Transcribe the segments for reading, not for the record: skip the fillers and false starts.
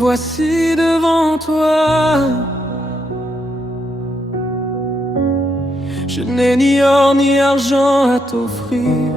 voici devant toi. Je n'ai ni or ni argent à t'offrir,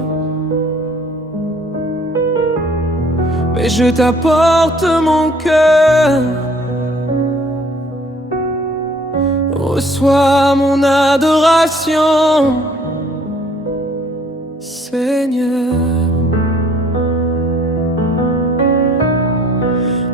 mais je t'apporte mon cœur. Reçois mon adoration, Seigneur.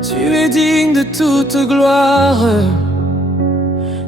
Tu es digne de toute gloire,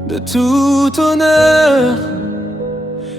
de tout honneur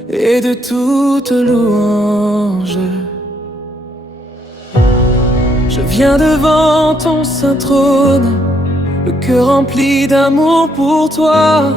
et de toute louange. Je viens devant ton saint trône, le cœur rempli d'amour pour toi.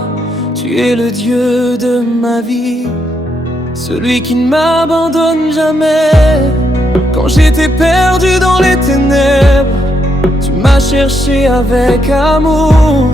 Tu es le Dieu de ma vie, celui qui ne m'abandonne jamais. Quand j'étais perdu dans les ténèbres, tu m'as cherché avec amour.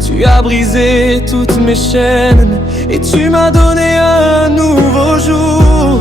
Tu as brisé toutes mes chaînes et tu m'as donné un nouveau jour.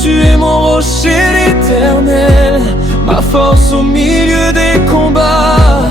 Tu es mon rocher l'éternel, ma force au milieu des combats.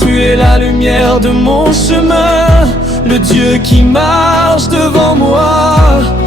Tu es la lumière de mon chemin, le Dieu qui marche devant moi.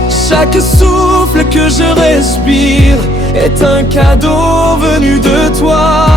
Chaque souffle que je respire est un cadeau venu de toi.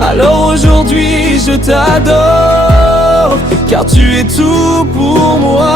Alors aujourd'hui je t'adore, car tu es tout pour moi.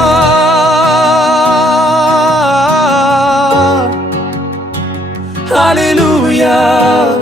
Alléluia,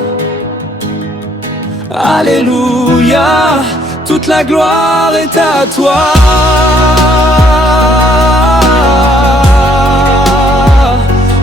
Alléluia, toute la gloire est à toi.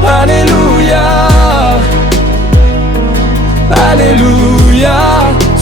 Alléluia, Alléluia,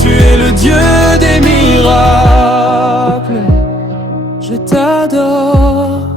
tu es le Dieu des miracles. Je t'adore,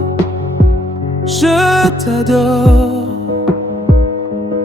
je t'adore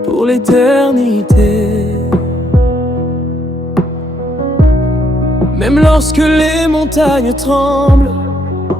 pour l'éternité. Même lorsque les montagnes tremblent,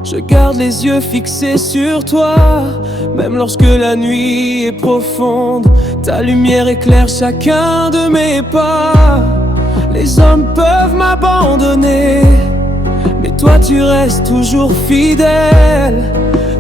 je garde les yeux fixés sur toi. Même lorsque la nuit est profonde, ta lumière éclaire chacun de mes pas. Les hommes peuvent m'abandonner, mais toi tu restes toujours fidèle.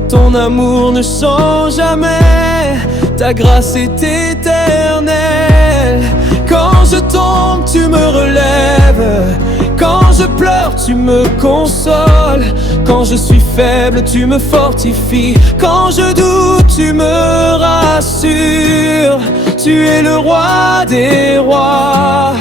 Ton amour ne change jamais, ta grâce est éternelle. Quand je tombe, tu me relèves. Quand je pleure, tu me consoles. Quand je suis faible, tu me fortifies. Quand je doute, tu me rassures. Tu es le roi des rois,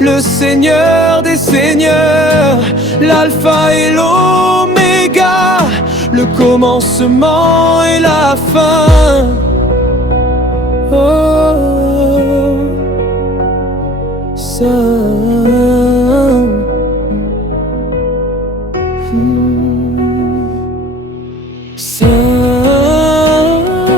le Seigneur des seigneurs, l'alpha et l'oméga, le commencement et la fin. Oh, Saint.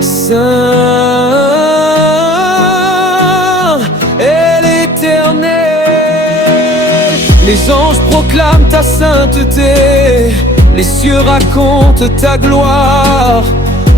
Saint est l'Éternel. Les anges proclament ta sainteté, les cieux racontent ta gloire.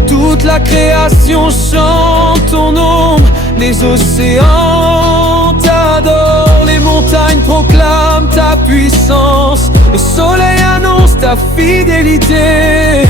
Toute la création chante ton nom, les océans t'adorent. Les montagnes proclament ta puissance, le soleil annonce ta fidélité.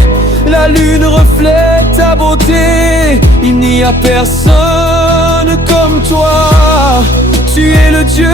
La lune reflète ta beauté, il n'y a personne comme toi. Tu es le Dieu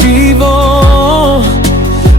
vivant,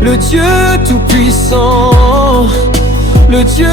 le Dieu tout-puissant, le Dieu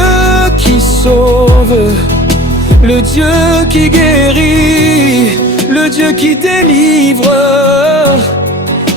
qui sauve, le Dieu qui guérit, le Dieu qui délivre,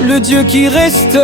le Dieu qui restaure.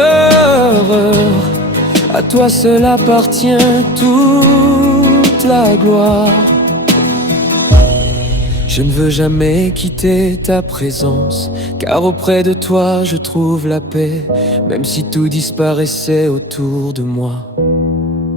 À toi seul appartient toute la gloire. Je ne veux jamais quitter ta présence, car auprès de toi je trouve la paix. Même si tout disparaissait autour de moi,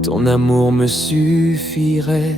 ton amour me suffirait.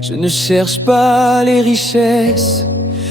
Je ne cherche pas les richesses,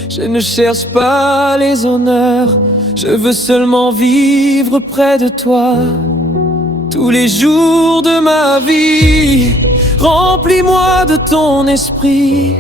je ne cherche pas les honneurs. Je veux seulement vivre près de toi tous les jours de ma vie. Remplis-moi de ton esprit,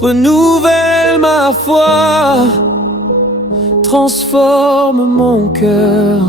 renouvelle ma foi, transforme mon cœur.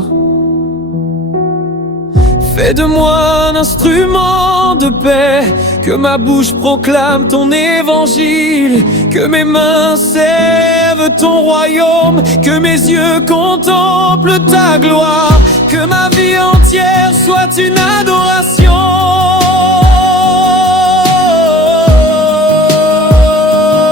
Fais de moi un instrument de paix, que ma bouche proclame ton évangile, que mes mains servent ton royaume, que mes yeux contemplent ta gloire, que ma vie entière soit une adoration.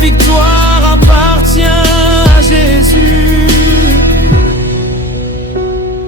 Victoire appartient à Jésus.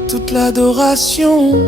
Toute l'adoration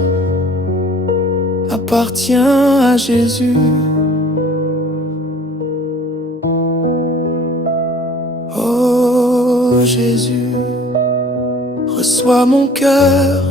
appartient à Jésus. Oh Jésus, reçois mon cœur,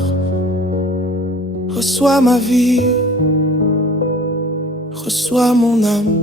reçois ma vie, reçois mon âme.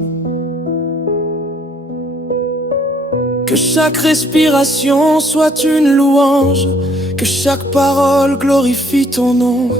Que chaque respiration soit une louange, que chaque parole glorifie ton nom.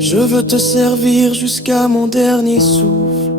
Je veux te servir jusqu'à mon dernier souffle,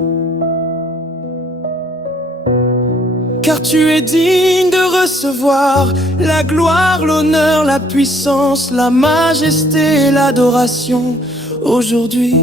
car tu es digne de recevoir la gloire, l'honneur, la puissance, la majesté et l'adoration, aujourd'hui,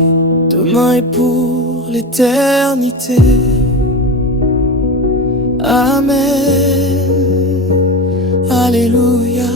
demain et pour l'éternité. Amen. Alléluia.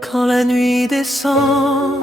Quand la nuit descend,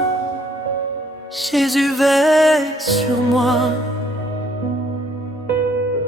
Jésus veille sur moi.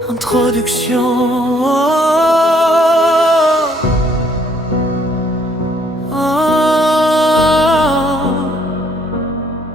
Introduction.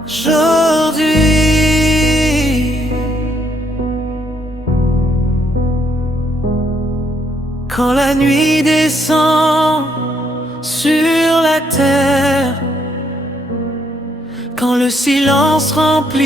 Aujourd'hui, quand la nuit descend sur la terre, quand le silence remplit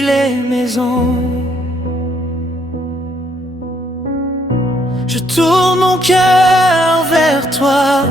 les maisons, je tourne mon cœur vers toi.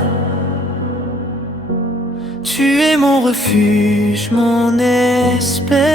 Tu es mon refuge, mon espérance,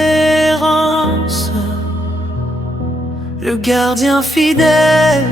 le gardien fidèle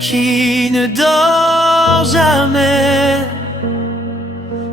qui ne dort jamais.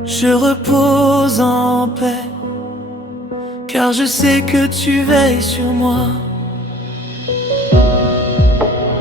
Je repose en paix, car je sais que tu veilles sur moi.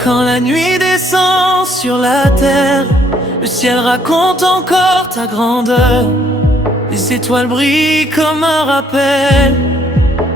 Quand la nuit descend sur la terre, le ciel raconte encore ta grandeur. Les étoiles brillent comme un rappel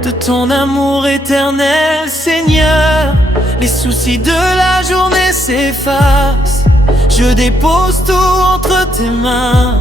de ton amour éternel, Seigneur. Les soucis de la journée s'effacent, je dépose tout entre tes mains.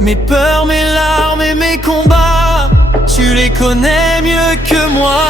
Mes peurs, mes larmes et mes combats, tu les connais mieux que moi.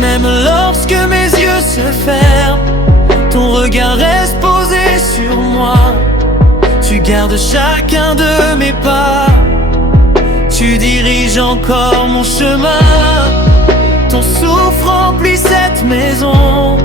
Même lorsque mes yeux se ferment, ton regard reste posé sur moi. Tu gardes chacun de mes pas, tu diriges encore mon chemin. Ton souffle remplit cette maison,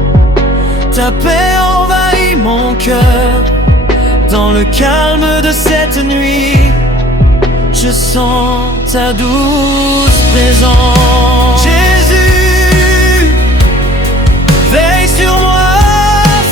ta paix envahit mon cœur. Dans le calme de cette nuit, je sens ta douce présence. Jésus, veille sur moi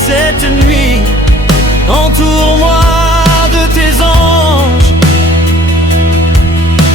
cette nuit, entoure-moi de tes anges.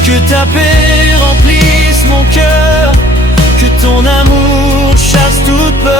Que ta paix remplisse mon cœur, que ton amour chasse toute peur.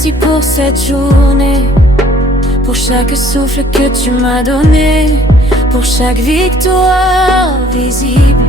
Merci pour cette journée, pour chaque souffle que tu m'as donné, pour chaque victoire visible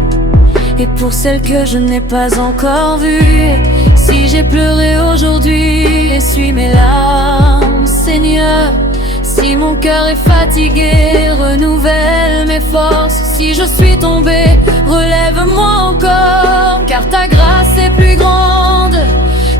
et pour celle que je n'ai pas encore vue. Si j'ai pleuré aujourd'hui, essuie mes larmes, Seigneur. Si mon cœur est fatigué, renouvelle mes forces. Si je suis tombée, relève-moi encore, car ta grâce est plus grande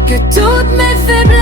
que toutes mes faiblesses.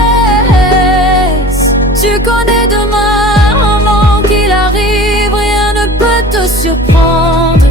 Tu connais demain, avant qu'il arrive, rien ne peut te surprendre.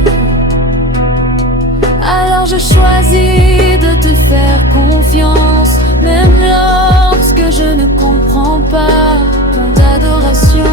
Alors je choisis de te faire confiance, même lorsque je ne comprends pas ton adoration.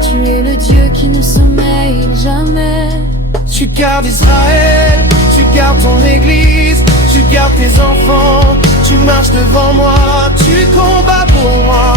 Tu es le Dieu qui ne sommeille jamais. Tu gardes Israël, tu gardes ton église, tu gardes tes enfants, tu marches devant moi, tu combats pour moi.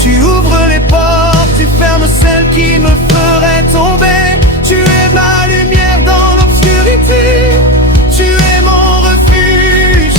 Tu ouvres les portes, tu fermes celles qui me feraient tomber. Tu es ma lumière dans l'obscurité, tu es mon refuge,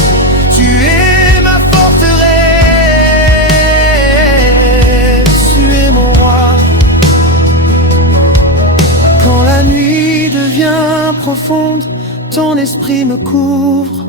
tu es ma forteresse, tu es mon roi. Quand la nuit devient profonde, ton esprit me couvre.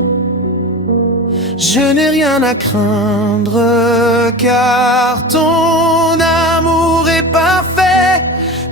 Je n'ai rien à craindre, car ton amour est parfait.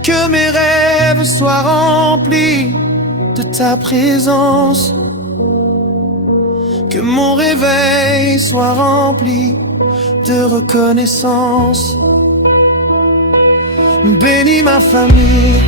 Que mes rêves soient remplis de ta présence, que mon réveil soit rempli de reconnaissance. Bénis ma famille,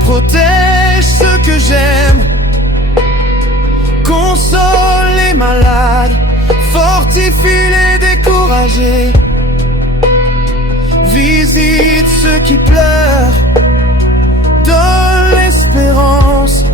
protège ceux que j'aime, console les malades, fortifie les découragés. Visite ceux qui pleurent, donne l'espérance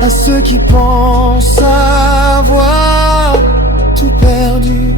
à ceux qui pensent avoir tout perdu.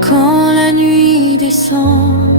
Quand la nuit descend,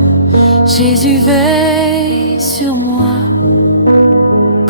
Jésus veille sur moi.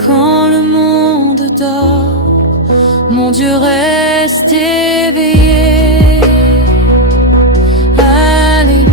Quand le monde dort, mon Dieu reste éveillé. Alléluia.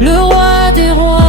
Le roi des rois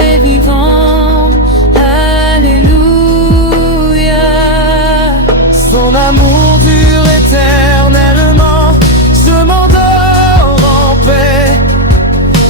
est vivant. Alléluia. Son amour dure éternellement. Je m'endors en paix,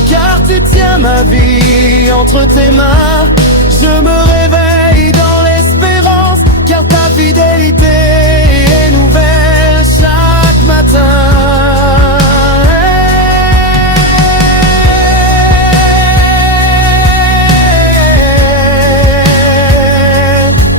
car tu tiens ma vie entre tes mains. Je me réveille dans l'espérance, car ta fidélité est nouvelle chaque matin.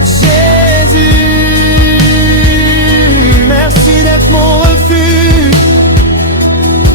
Jésus, merci d'être mon refuge,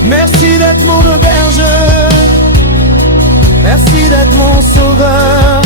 merci d'être mon bergeur, merci d'être mon sauveur.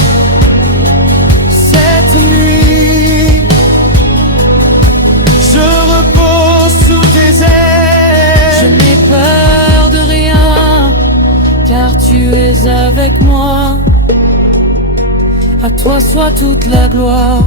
Cette nuit, je repose sous tes ailes. Je n'ai peur de rien, car tu es avec moi. À toi soit toute la gloire,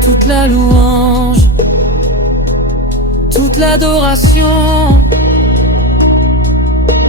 toute la louange, toute l'adoration.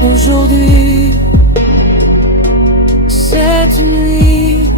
Aujourd'hui, cette nuit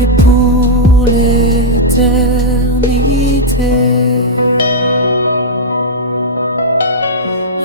et pour l'éternité.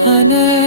Amen.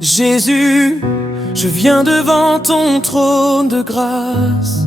Jésus, je viens devant ton trône de grâce,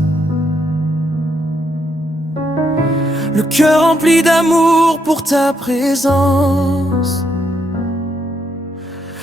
le cœur rempli d'amour pour ta présence.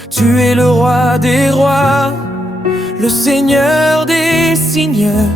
Tu es le roi des rois, le Seigneur des seigneurs.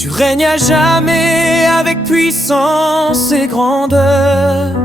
Tu règnes à jamais avec puissance et grandeur.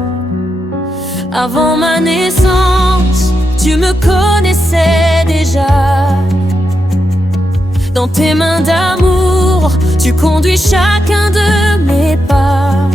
Avant ma naissance, tu me connaissais déjà. Dans tes mains d'amour, tu conduis chacun de mes pas.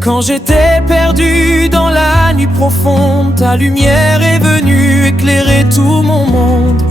Quand j'étais perdu dans la nuit profonde, ta lumière est venue éclairer tout mon monde.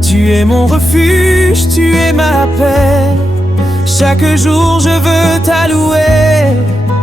Tu es mon refuge, tu es ma paix. Chaque jour je veux t'allouer.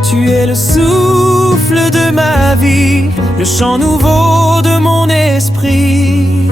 Tu es le souffle de ma vie, le chant nouveau de mon esprit.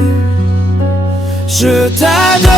Je t'adore,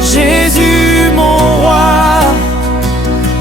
Jésus mon roi.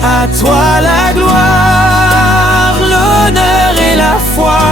À toi la gloire, l'honneur et la foi.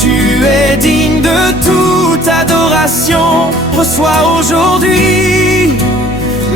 Tu es digne de toute adoration. Reçois aujourd'hui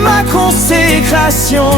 ma consécration.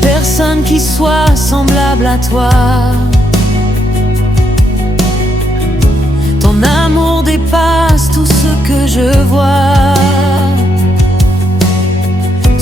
Personne qui soit semblable à toi. Ton amour dépasse tout ce que je vois.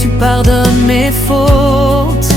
Tu pardonnes mes fautes,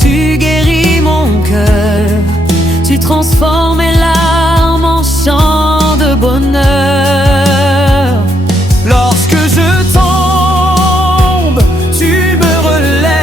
tu guéris mon cœur, tu transformes mes larmes en chants de bonheur. Lorsque je tombe, tu me relèves.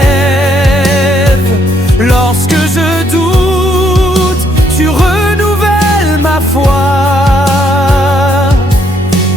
Lorsque je doute, tu renouvelles ma foi.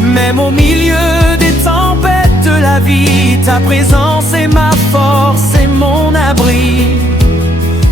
Même au milieu des tempêtes de la vie, ta présence est ma force et mon abri.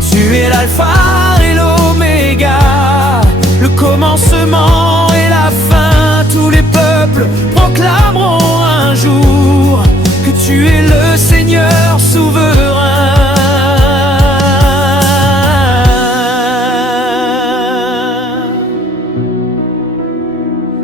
Tu es l'alpha et l'oméga, le commencement et la fin. Tous les peuples proclameront un jour que tu es le Seigneur souverain.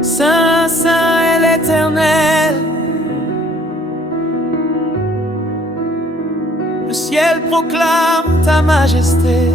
Saint, Saint est l'Éternel. Le ciel proclame ta majesté.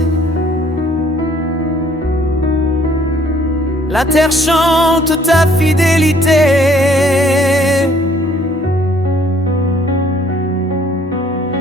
La terre chante ta fidélité.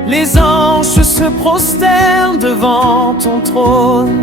Les anges se prosternent devant ton trône.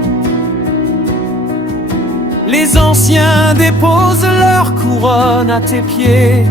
Les anciens déposent leur couronne à tes pieds.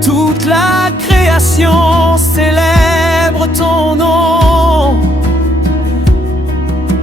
Toute la création célèbre ton nom.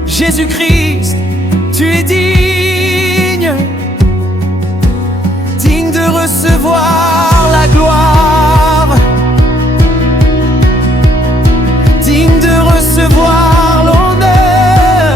Jésus-Christ, tu es digne, digne de recevoir la gloire, digne de recevoir l'honneur,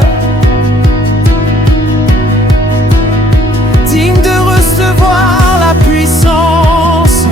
digne de recevoir la puissance.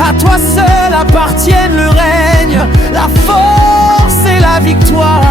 À toi seul appartiennent le règne, la force et la victoire.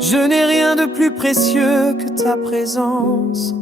Je n'ai rien de plus précieux que ta présence.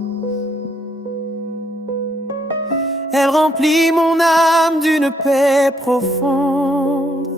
Elle remplit mon âme d'une paix profonde.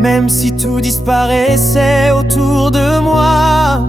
Même si tout disparaissait autour de moi,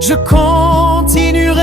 je continuerai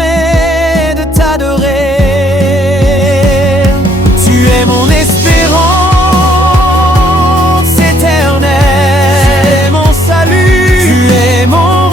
de t'adorer. Tu es mon espérance éternelle, mon salut. Tu es mon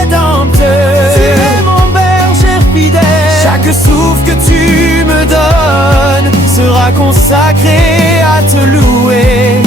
rédempteur. Tu es mon berger fidèle. Chaque souffle que tu me donnes sera consacré à te louer.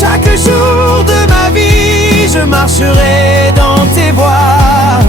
Chaque jour de ma vie, je marcherai dans tes voies,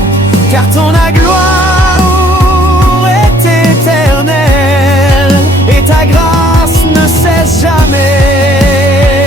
car ton gloire est éternelle et ta grâce ne cesse jamais.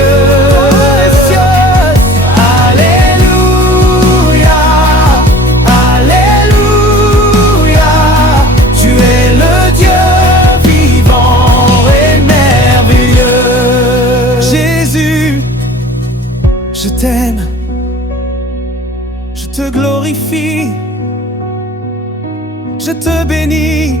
je te bénis.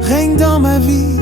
Règne dans ma vie,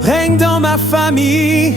règne dans ma famille,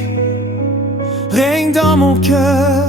règne dans mon cœur.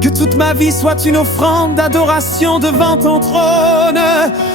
Que toute ma vie soit une offrande d'adoration devant ton trône.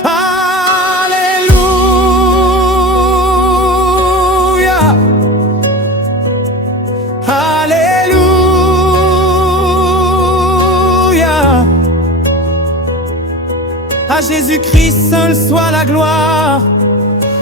Alléluia, alléluia. À Jésus-Christ seul soit la gloire,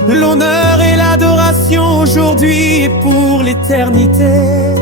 l'honneur et l'adoration aujourd'hui et pour l'éternité.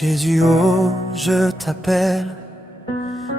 Jésus, oh, je t'appelle,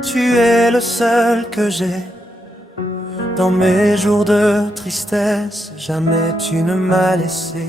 tu es le seul que j'ai. Dans mes jours de tristesse, jamais tu ne m'as laissé.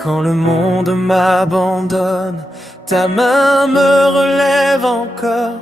Quand le monde m'abandonne, ta main me relève encore.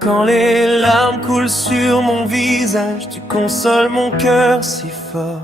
Quand les larmes coulent sur mon visage, tu consoles mon cœur si fort.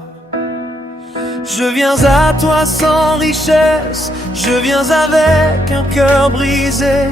Je viens à toi sans richesse, je viens avec un cœur brisé,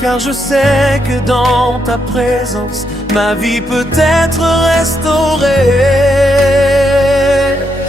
car je sais que dans ta présence, ma vie peut être restaurée.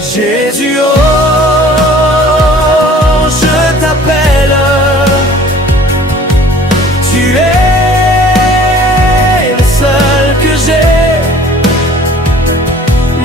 Jésus, oh, je t'appelle, tu es le seul que j'ai,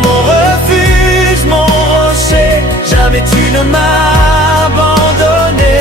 mon refuge, mon rocher, jamais tu ne m'as abandonné.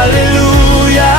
Alléluia,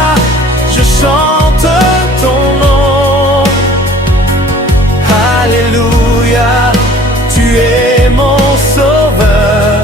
je chante ton nom. Alléluia, tu es mon sauveur.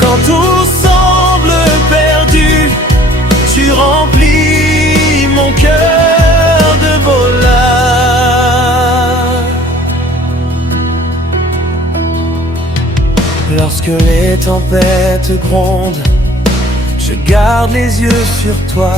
Quand tout semble perdu, tu remplis mon cœur de volage. Lorsque les tempêtes grondent, je garde les yeux sur toi.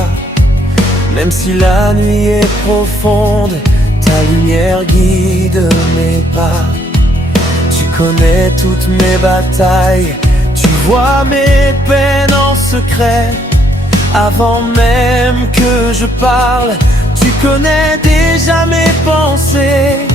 Même si la nuit est profonde, ta lumière guide mes pas. Tu connais toutes mes batailles, tu vois mes peines en secret. Avant même que je parle, tu connais déjà mes pensées.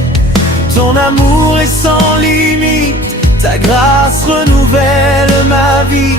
Ton amour est sans limite, ta grâce renouvelle ma vie.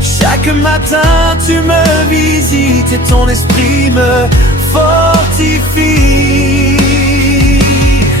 Chaque matin tu me visites et ton esprit me fortifie.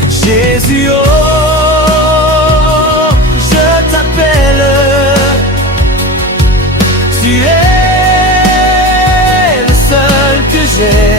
Jésus, oh, je t'appelle, tu es le seul que j'ai,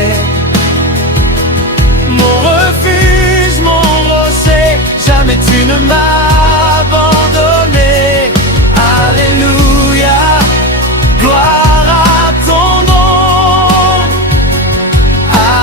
mon refuge, mon rocher, jamais tu ne m'as abandonné. Alléluia, gloire à ton nom.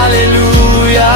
Alléluia,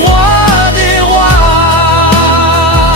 roi des rois.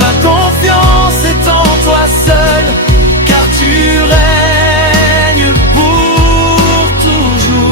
Ma confiance est en toi seul, car tu règnes pour toujours.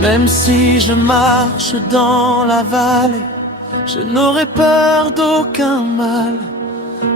Même si je marche dans la vallée, je n'aurai peur d'aucun mal.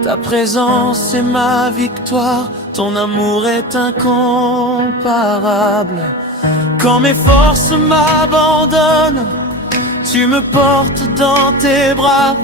Ta présence est ma victoire, ton amour est incomparable. Quand mes forces m'abandonnent, tu me portes dans tes bras.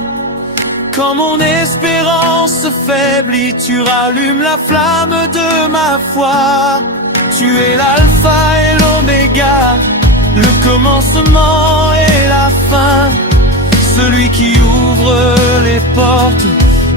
Quand mon espérance faiblit, tu rallumes la flamme de ma foi. Tu es l'alpha et l'oméga, commencement et la fin, celui qui ouvre les portes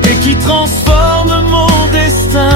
et qui transforme mon destin.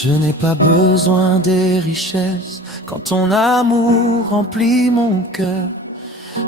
Je n'ai pas besoin des richesses quand ton amour remplit mon cœur.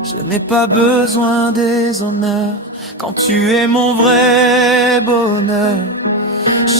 Je n'ai pas besoin des honneurs quand tu es mon vrai bonheur.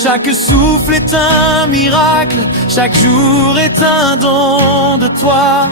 Chaque souffle est un miracle, chaque jour est un don de toi.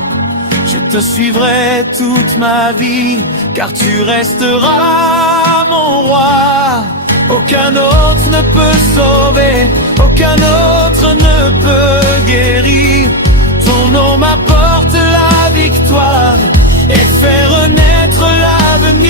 Je te suivrai toute ma vie, car tu resteras mon roi. Aucun autre ne peut sauver, aucun autre ne peut guérir. Ton nom m'apporte la victoire et fait renaître l'avenir.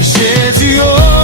Jésus, oh